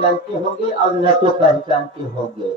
जानते होंगे और न तो पहचानते होंगे।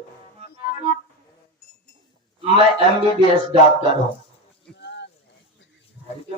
मैं MBBS डॉक्टर हूँ।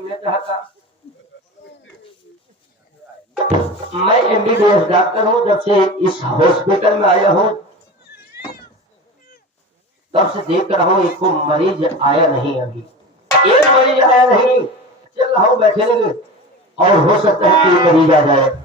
मैं कहा था मैं MBBS डॉक्टर हूँ। जब से इस हॉस्पिटल में आया हूँ तब से देख रहा हूँ एक को मरीज आया नहीं। अभी एक मरीज आया नहीं। चल रहा हूँ बैठे लगे और हो सकता है कि मरीज आ जाए।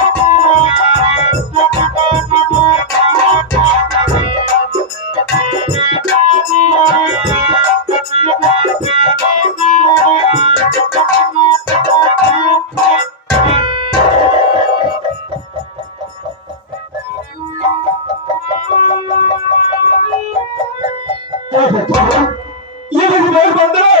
ये मेरी बहन बंदर है,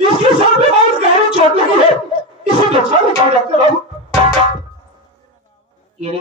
इसके सर पे बहुत गहरी चोट लगी है, इसे बचा नहीं पाया डॉक्टर बाबू। ये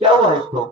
क्या हुआ इसको?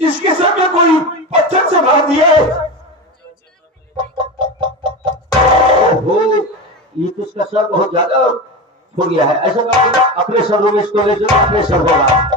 इसके सर में कोई पत्थर से मार दिया है। ओहो, ये तो इसका सर बहुत ज्यादा हो गया है। ऐसा करो अपने सर रूम इसको ले चलो, अपने सर होगा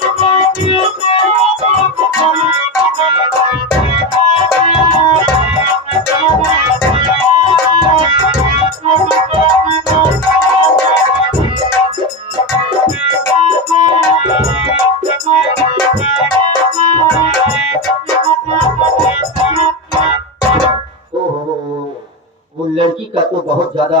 वो लड़की का तो बहुत ज्यादा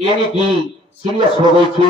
यानी कि सीरियस हो गई थी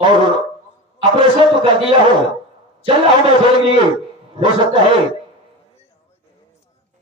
और ऑपरेशन तो कर दिया हो। चल रहा हूं बैठने के लिए, हो सकता है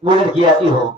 वो लड़की आती हो।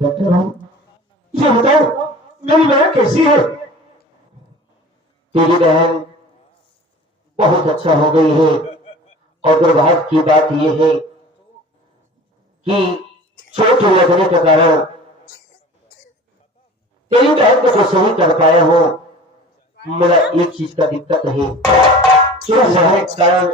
डॉक्टर हम ये बताओ मेरी बहन कैसी है? तेरी बहन बहुत अच्छा हो गई है और दुर्भाग्य की बात यह है कि चोट लगने के कारण तेरी बहन को जो सही कर पाया हो। मेरा एक चीज का दिक्कत है, चोट लगने के कारण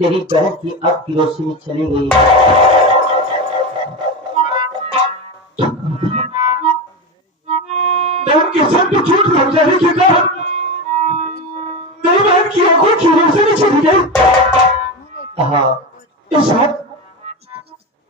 तेरी बहन की अब की रोशनी चली गई। बहन के सर पे चोट लग जाने के कारण मेरी बहन की आंखों की रोशनी चली गई। हाँ, इस वक्त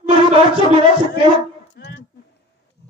मेरी बहन से मिला सकते हैं?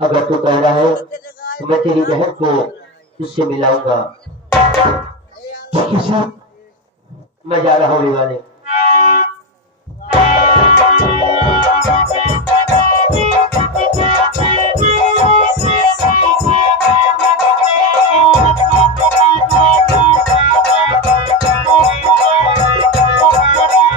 अगर तू कह रहा है तो मैं तेरी बहन को तुझसे मिलाऊंगा। ठीक है सर, मैं जा रहा हूँ रिवाने।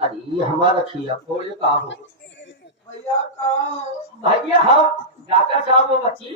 अरे ये हमारा खिया बोले कहा हो भैया कहाँ? भैया हम डॉक्टर साहब वो बच्ची।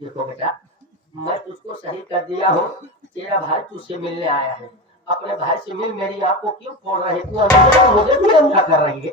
देखो बेटा, मैं तुझको सही कर दिया हूँ। तेरा भाई तुझसे मिलने आया है। अपने भाई से मिल, मेरी आपको क्यों खोल रहे हैं? मुझे भी अंधा कर रही है।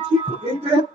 ठीक हो गई बहन।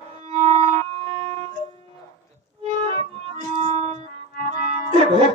बहन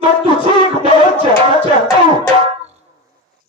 मैं तुझसे एक बात जानना चाहता हूँ,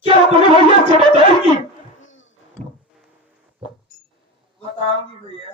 क्या अपने भैया से बताएंगी? बताऊंगी भैया।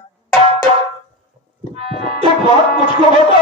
एक बात मुझको बता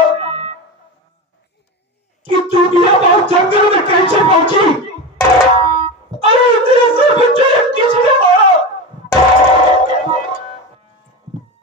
कि तू बिना बहुत जंगल में कैसे पहुंची? अरे तेरे सर पे चोट किसने मारा?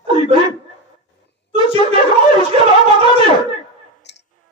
अरे बहन तू सिर्फ एक बार उसके नाम बता दे,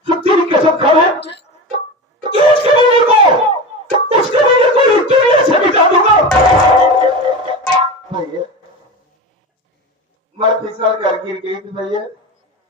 हम तेरी कसम खा रहे कि उसके बहन को इंटरव्यू से निकाल दूंगा। भैया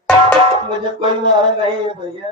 मुझे कोई मारा नहीं है भैया।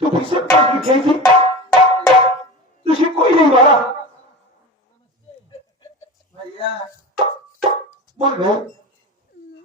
तू किसे पास गई थी? तुझे कोई नहीं मारा? भैया बोल भाई।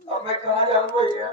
अब मैं कहाँ जाऊँ भैया?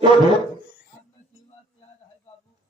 ए भाई,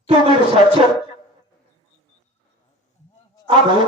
तू मेरे साथ चल। आ भाई।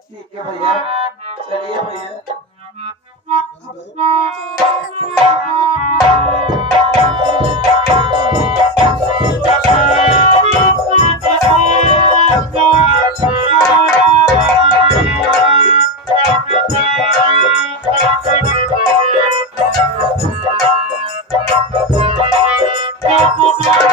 ठीक है भैया, चलिए भैया।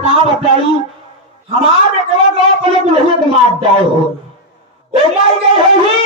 कहा बताई हमारे बेटवा को अपने दुल्हन के मार जाए हो, ओ मार गई होगी।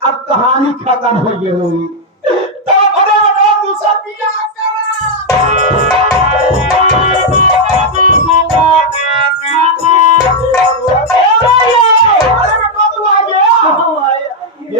अब कहानी खत्म हो गई होगी। तो बड़ा बड़ा दूसरा पिया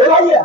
भैया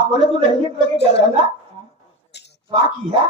अपने तो नहीं करके गए है ना, बाकी है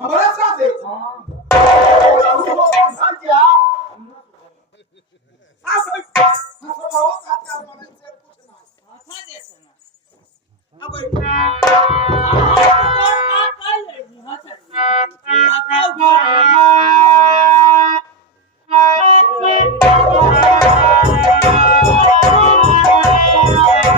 हमारे साथ है।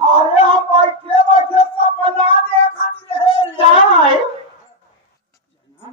अरे हम बैठे बैठे सपना देखत रहे। कहाँ है?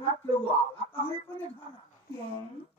ना क्यों आवा कहीं पे नहीं खाना।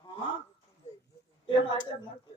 हां ये मारते घर पे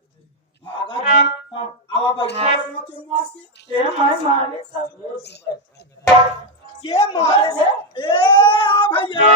भागा जी। आवा बैठे बैठे मार के ए मारे सब के मारे से ए आ भैया।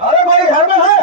अरे भाई घर में है?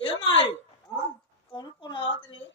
ए माई कौन आवत नहीं?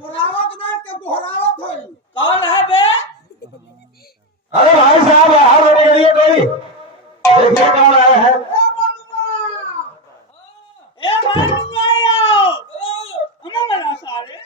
बोलावत ना के बोहरावत होई। कौन है बे? अरे भाई साहब बाहर होने के लिए कोई देखिए कौन आया है। ए मनुआ आओ। हम मना सारे।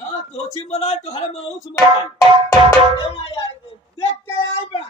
हां तोची मना तो हरे माउस मना। ए माई आई देख के आई बा।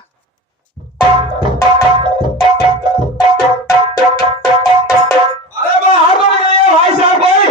अरे बाहर होने के लिए भाई साहब कोई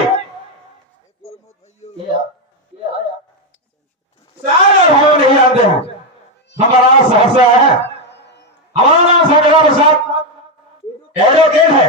सारे भाई नहीं आते हैं। हमारा सहसा है, हमारा नाम सरदार प्रसाद एडवोकेट है।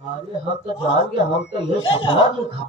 अरे हम तो जान गए, हम तो ये सपना देखा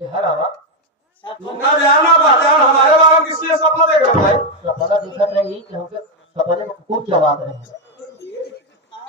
हर आवा ना जानना पहचान हमारे बारे में किसने सपना देख रहा है? सपना देखा रही कि हमके सपने में खूब जवाब रहे।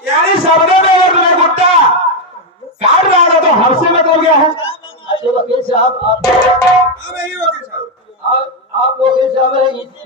यानी सपने में अगर तुम्हें कुत्ता काट रहा था तो हमसे मत हो गया है। अच्छे वकील साहब आप वकील साहब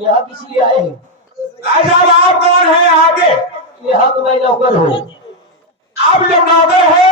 यहाँ किस लिए आए हैं? भाई साहब आप कौन है यहाँ के? यहाँ तो मैं नौकर हूँ। आप जब नौकर है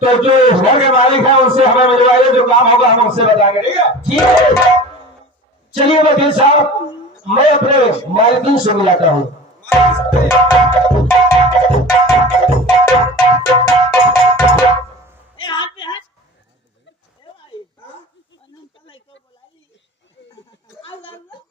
तो जो इस घर के मालिक है उनसे हमें मिलवाइए, जो काम होगा हम उससे बताएंगे। ठीक है? ठीक है, चलिए वकील साहब मैं अपने मालकिन से मिलाता हूँ।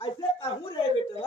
ऐसे कहूं रे बेटा।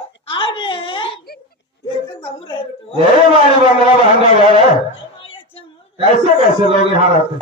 कहूं रहे बेटा यही हमारी बंगला बहन का घर है। ये माई अच्छा हो कैसे कैसे लोग यहाँ रहते हैं?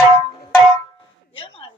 ये माई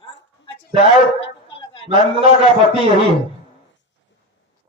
अच्छा शायद तुक्का लगा वंदना का पति यही है,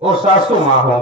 वो सासू माँ हो।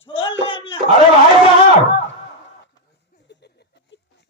छोड़ ले अपना अरे भाई साहब,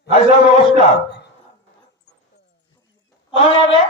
भाई साहब नमस्कार। कौन है बे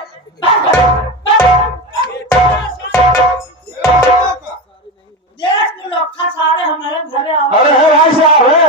देश के लोग खा सारे हमारे घरे आओ अरे है भाई साहब है,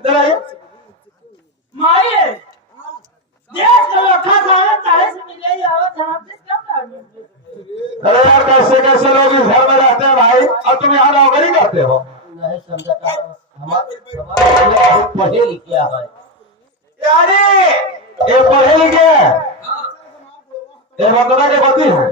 इधर आइए। माई है देश के लोग खा सारे तारे से मिले ही आवत हम किस क्या कर अरे यार कैसे कैसे लोग इस घर में रहते हैं भाई, और तुम यहाँ नौकरी करते हो? नहीं समझा हमारे पढ़े लिखे है यारे ये पढ़े लिखे हैं, ये वंदना के पति हैं।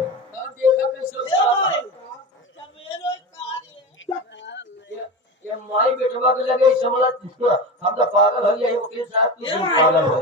ये माई बेटवा के लगे समझ जिसको हम तो पागल हो गए वकील साहब की पागल हो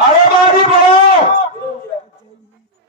अरे बाजी बोलो,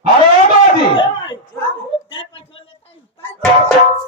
अरे बाजी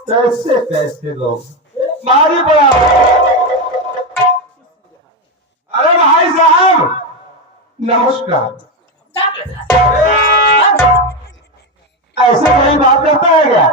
कैसे कैसे लोग मारी बोला। अरे भाई साहब नमस्कार। ऐसे कोई बात करता है क्या?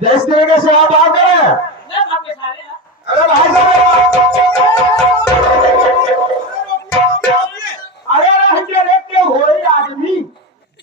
जिस तरीके से आप बात करें। अरे भाई साहब, अरे रह के हो ही आदमी,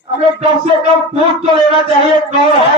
हमें कम से कम पूछ तो लेना चाहिए कौन है।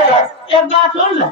एक बात सुन ले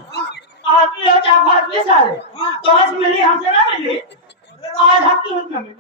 आदमी हो चाहे फादमी सारे तो आज मिली हमसे ना मिली आज हम क्यों ना मिली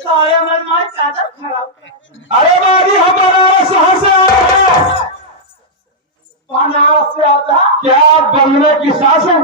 सारे मन मार चादर खराब अरे बाजी हम बनारस शहर से आए हैं। बनारस से आता क्या आप बंगले की सास हैं?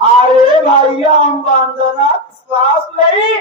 अरे भैया हम वंदना सास नहीं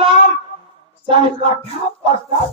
नाम संकटा प्रसाद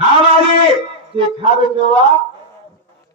हाँ बाजी, देखा बेटवा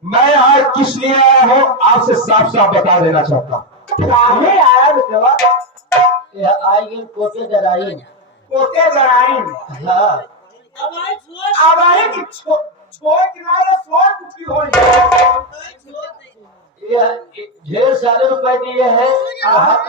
मैं आज किस लिए आया हूँ आपसे साफ साफ बता देना चाहता हूँ। काहे आया बेटवा ये आई गेल कोटे जराई कोटे जराइन हाँ अब आई छोड़ अब आई कि छोड़ किनारे सोच कुछ हो ये ढेर सारे रुपए दिए हैं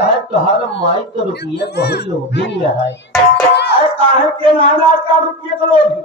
है तो हर माई तो रुपये बहुत लोभी है अरे काहे के नाना का रुपये को लोभी?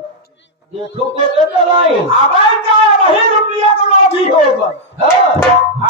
देखो कोटे जराई अब का वही रुपये को लोभी होगा। हाँ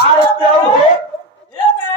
आज क्यों हो? ए बे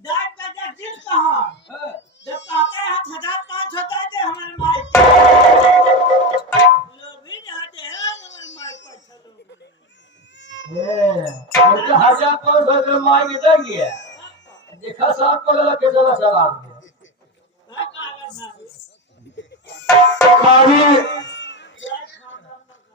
डाक का जिल कहां जब कहते हैं 1500 होता है हमारे माई लोग भी जाते हैं हमारे माई पर चलो उनका 1500 के माई के दे गया देखा साहब को लगा के चला चला अभी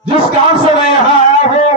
जिस काम से मैं यहाँ आया हूँ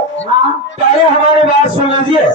पहले हमारी बात सुन लीजिए।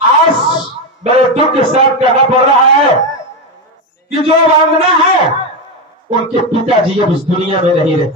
आज बड़े दुख के साथ कहना पड़ रहा है कि जो वंदना है उनके पिताजी अब इस दुनिया में नहीं रहे।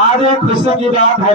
आज खुशी की बात है,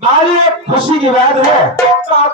हमारी खुशी की बात है।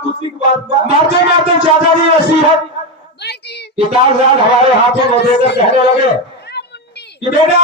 खुशी की बात मरते मरते चाचा जी नसीहत किताब याद हमारे हाथों में देकर कहने लगे कि बेटा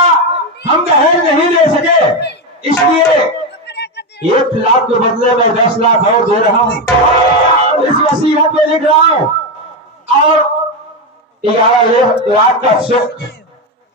हम दहेज नहीं दे सके, इसलिए 1 लाख के बदले में 10 लाख और दे रहा हूँ। इस वसीयत में लिख रहा हूँ और 11 लाख का चेक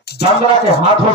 वंदना के हाथों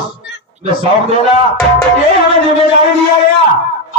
में सौंप देना, ये हमें जिम्मेदारी दिया गया।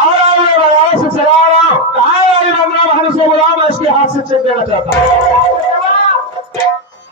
और मैं बनारस से चला रहा हूँ, कहा वाली वंदना बहन से बोला मैं इसके हाथ से चेक देना चाहता हूँ।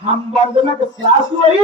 हम वंदना के सास वही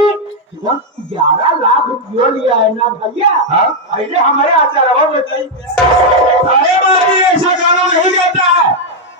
11 लाख रुपये लिया है ना भैया। हाँ? पहले हमारे आचार्य में गई अरे बाजी ऐसा कानून नहीं कहता है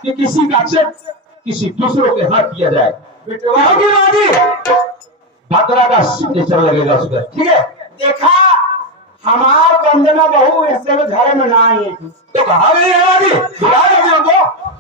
कि किसी का चेक किसी दूसरों के हाथ किया जाए। क्योंकि बाजी भातरा का सिग्नेचर लगेगा उस पर, ठीक है? देखा हमार वंदना बहू ऐसे में घर में ना आई तो कहा गई है बाजी बुला लोगे हमको।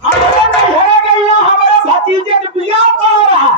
हमारे घर गई हमारे भतीजे के बियाह हो रहा है,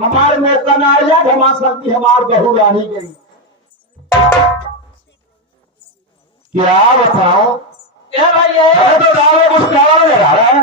हमारे में कनाया घमा सकती हमार बहू रानी गई। क्या बताऊं? ए भैया अरे तो गाँव में कुछ काला लगा रहा है।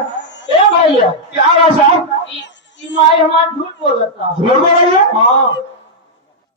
ए भैया क्या हुआ साहब? ई माई हमारा झूठ बोलता। झूठ बोल रही है? हाँ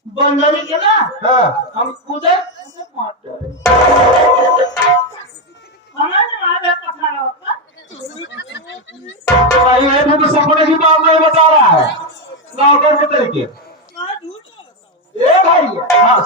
बंदरी के ना हाँ। हम उधर मारते हमें मारे पकड़ा होता। भाई ये भी तो सपने की बात नहीं बता रहा है नौकर के तरीके। ए भैया हाँ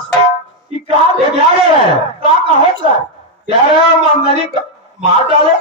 ये कहा ये क्या कह रहे हैं? का कहत रहा कह रहे हैं मंदरी मार डाले।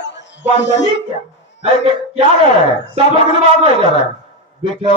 बंदरी क्या क्या कह रहे हैं? सपने की बात नहीं कर रहे हैं बेटे।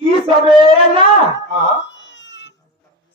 ई सवेरे ना हाँ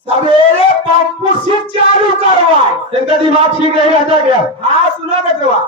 सवेरे पंपू से चालू करवाए। इनका दिमाग ठीक नहीं रहता क्या? हाँ सुना बेटवा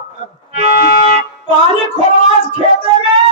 पानी खोलवास खेते में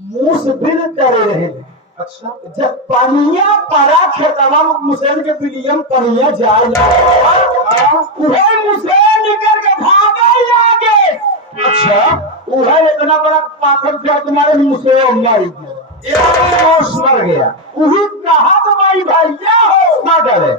मुंह से बिल करे रहे। अच्छा जब पनिया परा खेतवा मुसैन के बिलियम पनिया जाए उहे मुसैन निकल के भागे आगे। अच्छा उहे इतना बड़ा पाथर था तुम्हारे मुंह से मारी गया। एक मर गया। उही कहा तो भाई भैया हो मार डाले।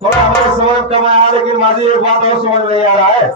थोड़ा हमारे समझ कम आया लेकिन माजी एक बात और समझ नहीं आ रहा है।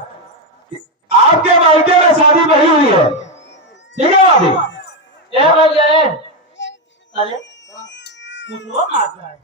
आपके मायके में शादी नहीं हुई है ठीक है माजी? ए भैया अरे मुझको मारता है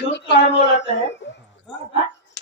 झूठ काहे बोलते हैं?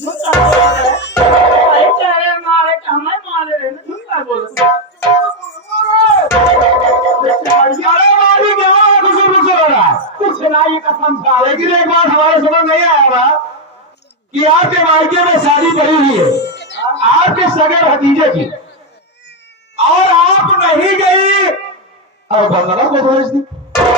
झूठ काहे बोलते हैं? भाई तेरे मारे हमें मारे रहे ना झूठ काहे बोलते हैं? अरे माजी क्या हो रहा है? कुछ ना ये कसम खा लेकिन एक बात हमारे समझ नहीं आया था कि आपके मायके में शादी पड़ी हुई है आपके सगे भतीजे की और आप नहीं गई और बंदना को भेज दी।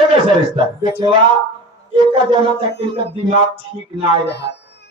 ये कैसा रिश्ता है? बेचवा एक जना तक इनका दिमाग ठीक ना रहा।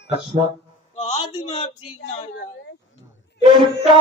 अच्छा दिमाग ठीक ना इनका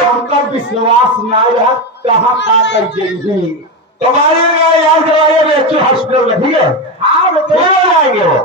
हमका विश्वास ना रहा कहाँ का कर गई। तुम्हारे लिए याद करवाइए बच्चों हॉस्पिटल में ठीक है? हाँ क्यों जाएंगे वो?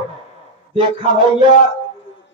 देखा भैया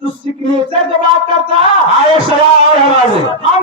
तू सिग्नेचर की बात करता है। हाँ एक सवाल और हमारे हम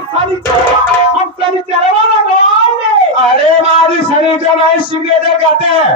शनिचरवा लगवाएंगे। अरे मारी शनिचर नहीं सिग्नेचर कहते हैं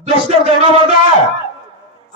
दस्तखत करना पड़ता है।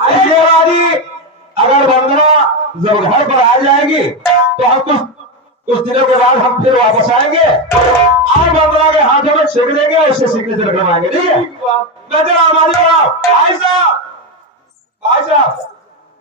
अरे मारी अगर वंदना जब घर पर आ जाएगी तो हम कुछ दिनों के बाद हम फिर वापस आएंगे और वंदना के हाथों में छेक लेंगे और उससे सिग्नेचर करवाएंगे ठीक है? मैं जरा हमारी भाई साहब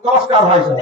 नमस्कार भाई साहब।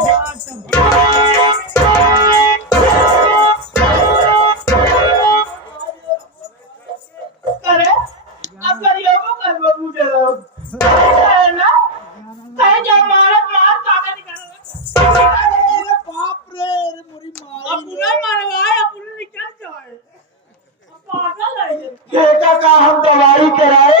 हम दवाई कराए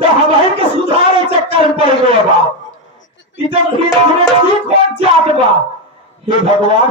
तो हमारे के सुधारे चक्कर में पड़ गए बा धीरे धीरे ठीक हो जात बा। हे भगवान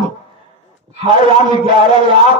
हाय राम 11 लाख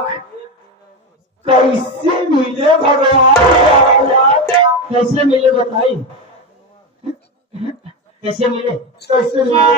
कैसे मिले भगवान? 11 लाख कैसे मिले बताई? कैसे मिले? कैसे मिले?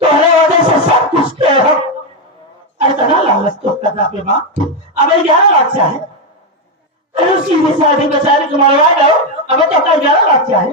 तुम्हारे वजह से सब कुछ के हो। इतना लालच तो करना पे माँ अब 11 लाख चाहे अरे सीधी शादी बेचारे को मरवा दो। अब तो 11 लाख चाहे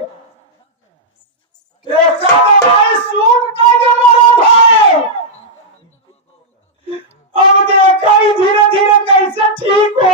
अब देखा ही धीरे धीरे कैसे ठीक हो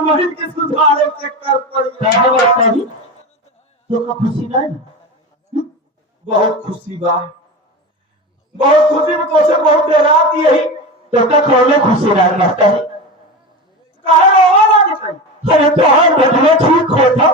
मरीज के सुधारे चक्कर पड़ी। तो का खुशी ना है? बहुत खुशी बा बहुत खुशी में तो से बहुत रात यही तो का खोले खुशी ना लगता है काहे रोवा ना दिखाई। अरे तो हम बदले ठीक हो था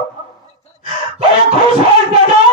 अरे खुश हो बजा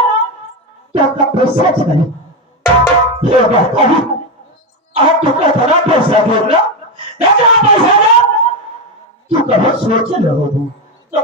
तो का पैसा नहीं ये बात है तू का थोड़ा पैसा बोल रहा पैसा दे तू कभी सोचे रहो तो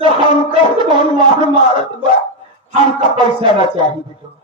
तो हमको भगवान मारत बा हमका पैसा ना चाहिए बेटवा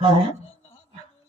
है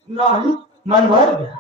नहीं मन भर गया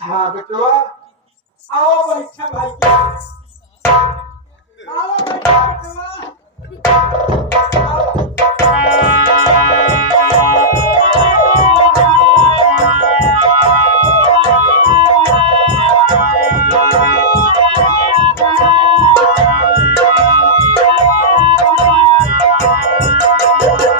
हाँ बेटवा आओ बैठा भाई आओ बैठा बेटवा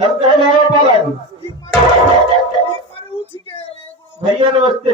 हम कह रहे हैं बालाजी भैया नमस्ते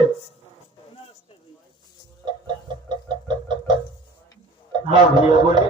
हाँ भैया बोलिए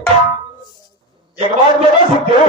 एक बात बता सकते हो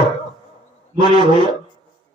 बोलिए भैया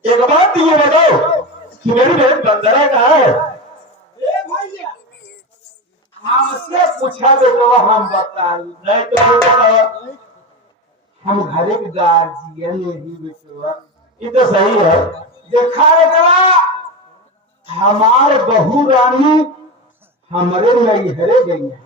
एक बात ये बताओ कि मेरी बहन बंदरा कहाँ है ए भैया हमसे पूछा बेटो हम बताई नहीं तो फिर बताओ हम घरे के गार्जियन ही बेटो ये तो सही है देखा बेटवा हमार बहू रानी हमरे नैहरे गई है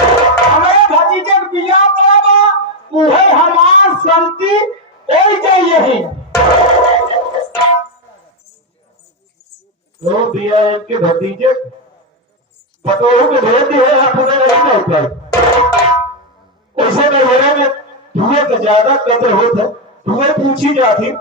हमारे भतीजे के बियाह बाबा उहे हमार संति ओई जाइए ही तो दिया है के भतीजे पटोरू के भेज दिए अपने नहीं ऊपर वैसे नैहरे में तुम्हें तो ज्यादा कदर होता तुम्हें पूछी जाती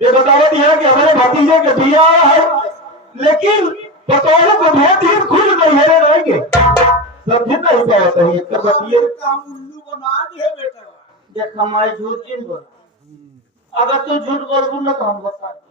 ये बताओ दिया कि हमारे भतीजे के बियाह है लेकिन पटोरू को भेज दिए खुद नैहरे रहेंगे समझे नहीं पाता है एक बताइए उल्लू बना दिए बेटा देख हमारे झूठ नहीं बोल अगर तू झूठ बोल ना तो हम बता दे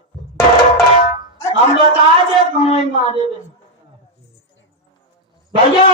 हमें मारे भैया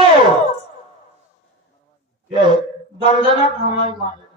क्या है बंदना हमें मारे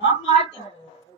हम मार कह रहे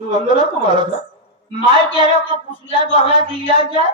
तू अंदर तुम्हारा था मार कह रहे को पुछला तो हमें दिया जाए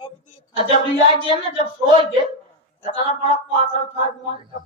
और जब लिया जाए ना जब सोए गए इतना बड़ा पाथर था मारे का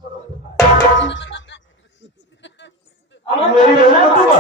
मेरी बहन को तुम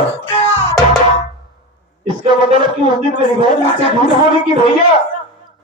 इसका मतलब कि उस दिन मेरी बहन मुझसे झूठ बोली कि भैया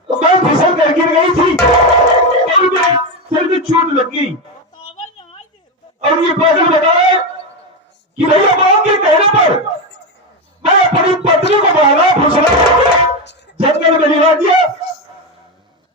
तो मैं फिसल कर गिर गई थी और मेरे सिर में चोट लग गई और ये बात बताया कि भैया बाप के कहने पर मैं अपनी पत्नी को मारा फुसला जंगल में लिवा दिया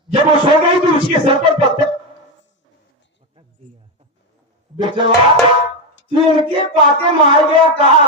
जब वो सो गई तो उसके सर पर पत्थर बेटवा तिनके पाते मार गया कहा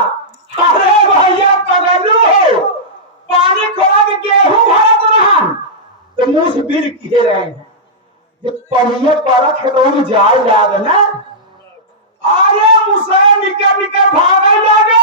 अरे भैया पगलू हो पानी खोला के गेहूं भरत रहन तो मुंह से बीर किए रहे हैं जब पनिये परख है तो हम जाए याद ना अरे मुसे निकल निकल भागे लागे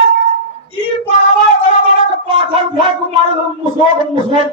ई बाबा बड़ा बड़ा के पाथर फेंक मारे तो मुसो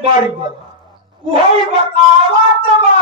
मारी गया वही बतावा तबा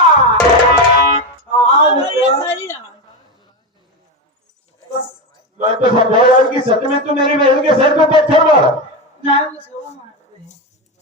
मैं तो समझाया कि सच में तो मेरी बहन के सर पे पत्थर मारा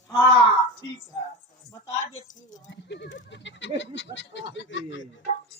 हाँ ठीक है बता दे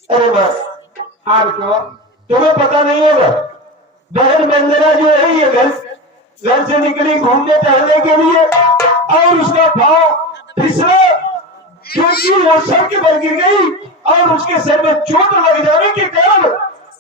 अरे बस हाँ बेटवा तुम्हें पता नहीं होगा बहन बंदना जो है ये घर से निकली घूमने टहलने के लिए और उसका भाव फिसला क्योंकि वो सर के बल गिर गई और उसके सर में चोट लग जाने के कारण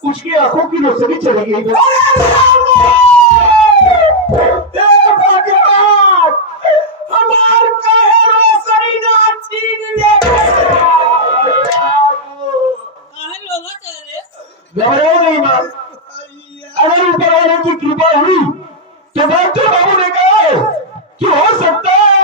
उसकी आंखों की रोशनी चली गई घबराओ नहीं बात अगर ऊपर वाले की कृपा हुई तो डॉक्टर बाबू ने कहा कि हो सकता है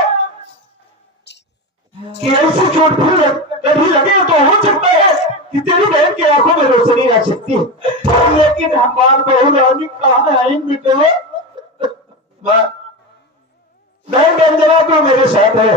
कि ऐसी चोट भी कभी लगे तो हो सकता है कि तेरी बहन की आंखों में रोशनी आ सकती है, लेकिन हमारे बहू रानी कहाँ आएंगे तो बहन बंदना तो मेरे साथ है।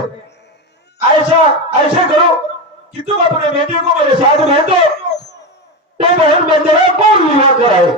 ऐसा करो कि तुम अपने बेटे को मेरे साथ भेज दो तो बहन बंदना को विवाह कराए,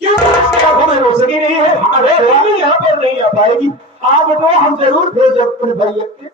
क्योंकि उसकी आंखों में रोशनी नहीं है। अरे रानी यहाँ पर नहीं आ पाएगी। हाँ बेटो हम जरूर भेज अपने भैया के,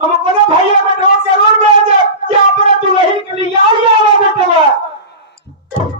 हम अपने भैया बेटो जरूर भेज क्या अपने दुल्हन के लिए आया बेटवा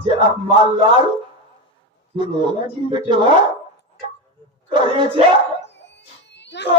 जब मालाल सुनो जी बेटवा करे जा तो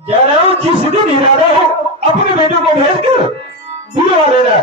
जरा जिस दिन इरादा हो अपने बेटे को भेज कर बुलवा लेना।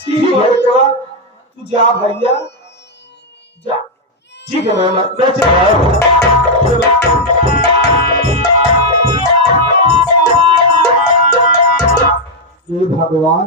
ठीक है बेटवा तू जा भैया जा। ठीक है मैं चल रहा हूँ। हे भगवान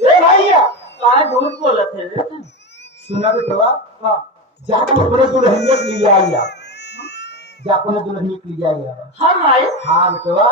ए भैया कहाँ झूठ बोला थे रे? सुना बेटवा हाँ जाके अपने दुल्हन के लिए आया जा अपने दुल्हन के लिए आया। हम आए हाँ बेटवा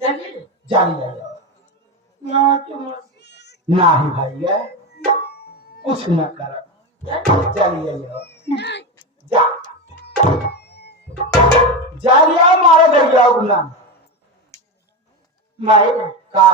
जाइए जानी आया ना तुम नहीं भैया कुछ न कर जानी आया जा जा लिया मारे भैया गुना माए का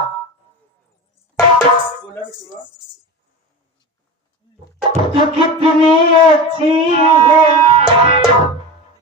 तू कितनी अच्छी है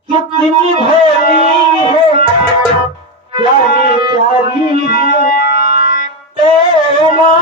कितनी भोली है प्यारी प्यारी है ओ माँ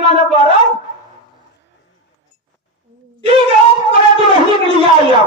माने बारा ठीक है पूरे दुल्हन के लिए आया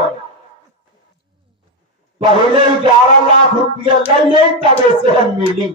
पहले 11 लाख रुपया ले तब से मिली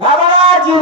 घबरा जी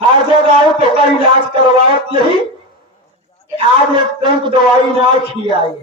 हर जगह तो का इलाज करवाया यही आज एक टंक दवाई ना खियाई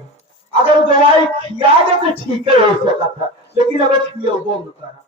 अगर दवाई खिया दे तो ठीक हो सकता था लेकिन अब खियो वो करा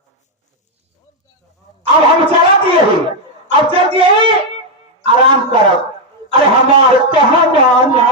अब हम चला दिए ही अब चल दिए आराम करो। अरे हमारे कहाँ जाना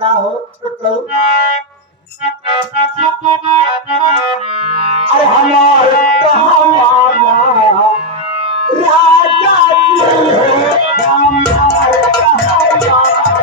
का हो छोटू अरे हमारे कहाँ जाना राजा जी है हमारे कहाँ जाना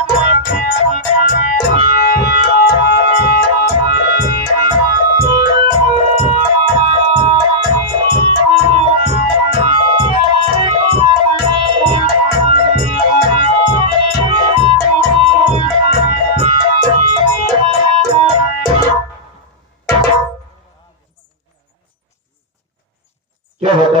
क्या होता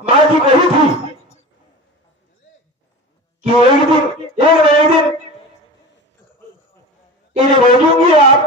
हमारी जी कही थी कि एक दिन इन्हें भेजूंगी आप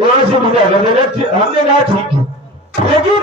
वहां से मिला हमने कहा ठीक है लेकिन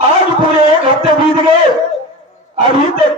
आज पूरे 1 हफ्ते बीत गए अभी तक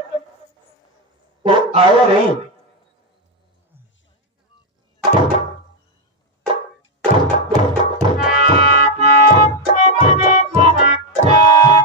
वो आया नहीं।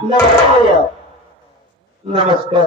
नमस्कार भैया। नमस्कार।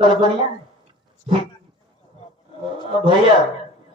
पर बढ़िया है भैया,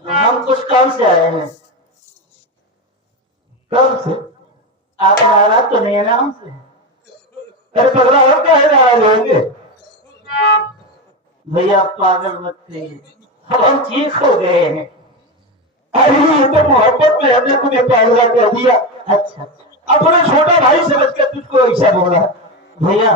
हम कुछ काम से आए हैं। कब से? आप नाराज तो नहीं है ना हमसे? अरे पगला हो क्या है नाराज होंगे? भैया पागल मत कहिए, अब हम ठीक हो गए हैं। अरे ये तो मोहब्बत में हमने तुम्हें पागला कर दिया। अच्छा अपना छोटा भाई समझ कर तुझको ऐसा बोला। भैया,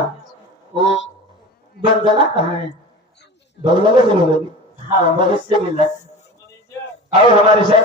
वो बंदना कहाँ है? बंगला से मिलोगी? हाँ, मरीज से मिलना। आओ हमारे साथ,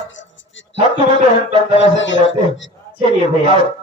हम तुम्हें बहन बंदना से मिलाते हैं। चलिए भैया। आओ।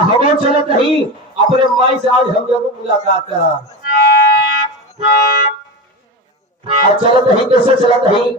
हम चलत नहीं अपने माई से आज हम जरूर मुलाकात करा। आज चलत नहीं कैसे चलत नहीं?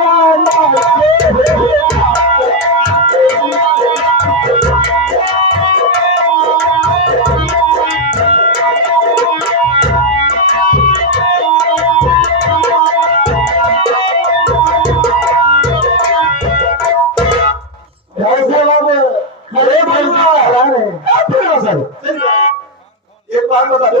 एक बात बता दो,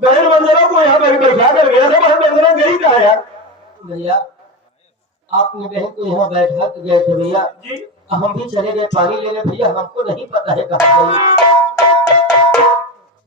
बहन बंदरों को यहाँ पर बैठा कर गया था, बहन बंदरों गई कहा यार? भैया आपने बहन को यहाँ बैठा के गए थे भैया जी, हम भी चले गए पानी लेने भैया, हमको नहीं पता है कहाँ गई।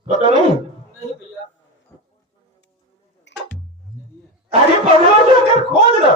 पता नहीं? नहीं भैया। अरे पगलों से अगर खोज ना,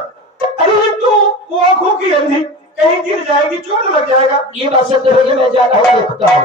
अरे तो वो आंखों की अंधी कहीं गिर जाएगी, चोट लग जाएगा। ये बात सच है भैया, मैं जा रहा हूँ देखता हूँ।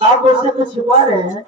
आप उससे कुछ छुपा रहे हैं?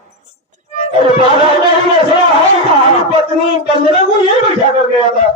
अरे बाबा नहीं ऐसा है, हमारी पत्नी बंदना को यही बैठा कर गया था।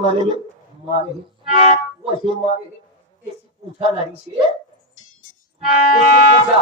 मारेंगे मारेंगे वैसे मारेंगे, ऐसे पूछा नहीं से, ऐसे पूछा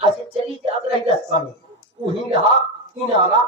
अच्छा चली जात रही रास्ता में, वहीं रहा किनारा,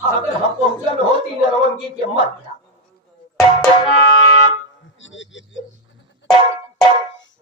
अगर हम पहुंचन होती नरवन की मत जा।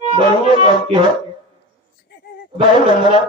बहनिया कौन की है? बहन बंदना,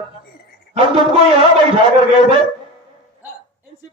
हम तुमको यहाँ बैठा कर गए थे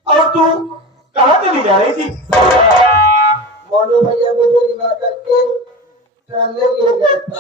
और तू कहाँ चली जा रही थी? मोनू भैया मुझे रिवा करके टहलने ले गए थे।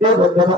ये बंदना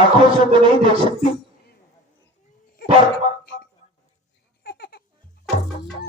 आंखों से तो नहीं देख सकती, पर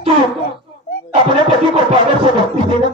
तू अपने पति को पागल से भक्ति देना।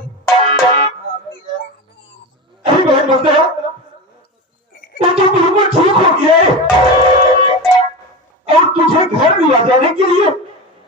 अरे बहन बंदना, तू बिल्कुल ठीक हो गया है और तुझे घर लिया जाने के लिए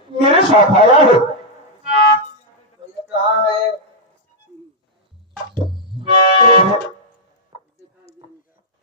मेरे साथ आया है। कहाँ है?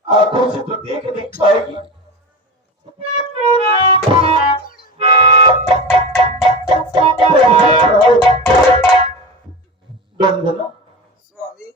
आंखों से तो देख पाएगी। बंदना स्वामी,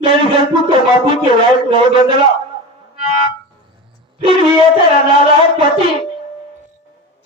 मेरी गलती तो माफी के लायक नहीं बंदना, फिर भी ये तेरा नालायक पति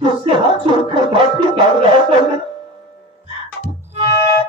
तुझसे हाथ जोड़कर माफी मांग रहा था।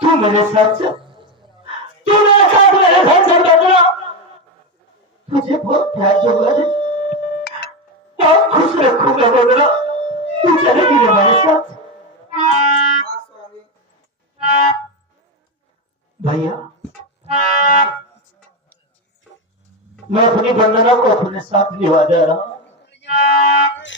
तू मेरे साथ चल, तू मेरे साथ मेरे घर से बंदना, तुझे बहुत प्यार दूंगा, बहुत खुश रखूंगा बंदना, तू चलेगी हमारे साथ? भैया मैं अपनी बंदना को अपने साथ लिवा जा रहा हूँ।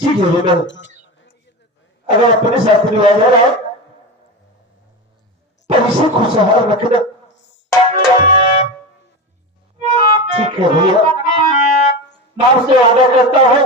ठीक है बेटा, अगर अपने साथ लिवा जा रहा है पैसे खुशहाल रखना। ठीक है भैया, मैं आपसे वादा करता हूँ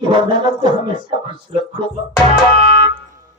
कि वंदना को हमेशा खुश रखूंगा,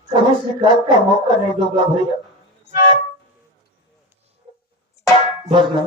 कभी शिकायत का मौका नहीं दूंगा भैया। वंदना,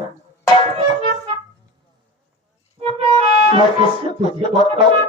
मैं कैसे तुझे बताऊं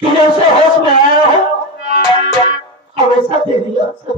कि जैसे होश में आया हूँ हमेशा तेरी याद से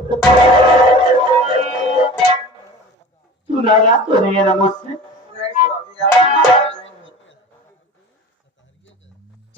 तू नाराज तो नहीं है ना मुझसे?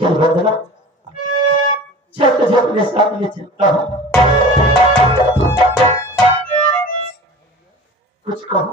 चल वंदना, चल तुझे अपने साथ ले चलता हूँ। कुछ कहो।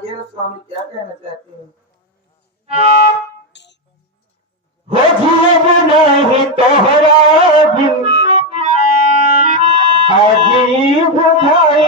ये स्वामी क्या कहना चाहते हैं? हो जिए नहीं तोहरा बिन अजीब भाई,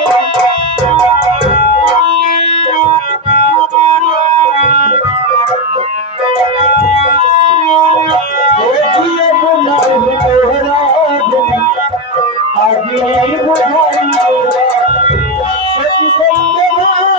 हो जिए नहीं तोहरा बिन अजीब भाई, सच सत्य बात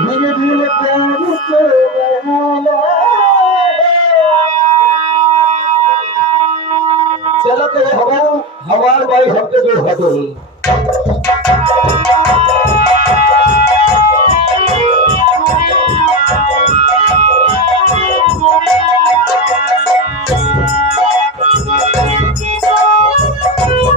धीरे धीरे प्यार से बना। चलो तो हमारे भाई हमके जो हटो ही।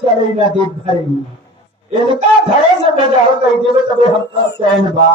चले ना देख भरे इनका घरे से बजाओ कही देवे तबे हमका चैन बा।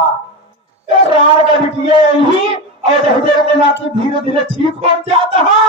रार का बिटिया यही और दहजे के नाते धीरे धीरे ठीक हो जाता है,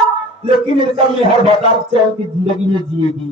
लेकिन इनका में हर बात चैन की जिंदगी में जिएगी।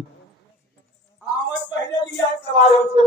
पहले लिया सवाल से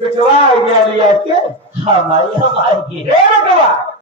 बिठवा गया लिया के हमारी हमारी